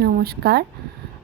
নমস্কার,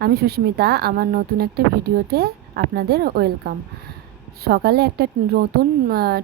আমি সুস্মিতা। আমার নতুন একটা ভিডিওতে আপনাদের ওয়েলকাম। সকালে একটা নতুন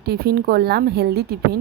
টিফিন করলাম, হেলদি টিফিন।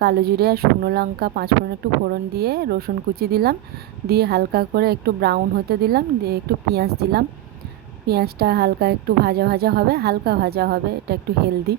কালো জিরে আর শুকনো লঙ্কা, পাঁচফোড়ন একটু ফোড়ন দিয়ে রসুন কুচি দিলাম, দিয়ে হালকা করে একটু ব্রাউন হতে দিলাম, দিয়ে একটু পেঁয়াজ দিলাম। পেঁয়াজটা হালকা একটু ভাজা ভাজা হবে, হালকা ভাজা হবে, এটা একটু হেলদি।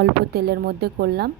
অল্প তেলের মধ্যে করলাম,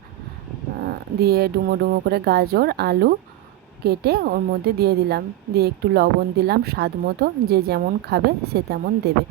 দিয়ে ডুমো ডুমো করে গাজর আলু কেটে ওর মধ্যে দিয়ে দিলাম, দিয়ে একটু লবণ দিলাম স্বাদ মতো, যে যেমন খাবে সে তেমন দেবে।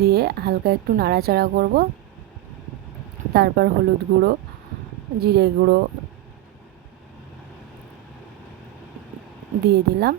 দিয়ে হালকা একটু নাড়াচাড়া করব। তারপর হলুদ গুঁড়ো, জিরে গুঁড়ো দিয়ে দিলাম,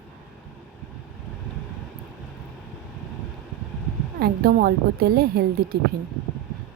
একদম অল্প তেলে হেলদি টিফিন।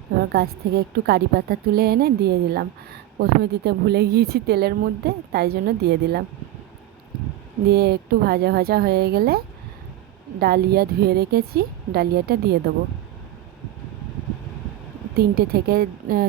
এবার গাছ থেকে একটু কারি পাতা তুলে এনে দিয়ে দিলাম। প্রথমে দিতে ভুলে গিয়েছি তেলের মধ্যে, তাই জন্য দিয়ে দিলাম। দিয়ে একটু ভাজা ভাজা হয়ে গেলে ডালিয়া ধুয়ে রেখেছি, ডালিয়াটা দিয়ে দেবো। 3টে থেকে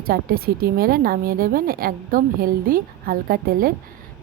4টে সিটি মেরে নামিয়ে দেবেন। একদম হেলদি হালকা তেলের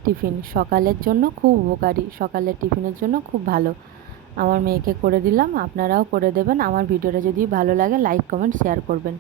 টিফিন, সকালের জন্য খুব উপকারী, সকালের টিফিনের জন্য খুব ভালো। আমার মেয়েকে করে দিলাম, আপনারাও করে দেবেন। আমার ভিডিওটা যদি ভালো লাগে লাইক কমেন্ট শেয়ার করবেন।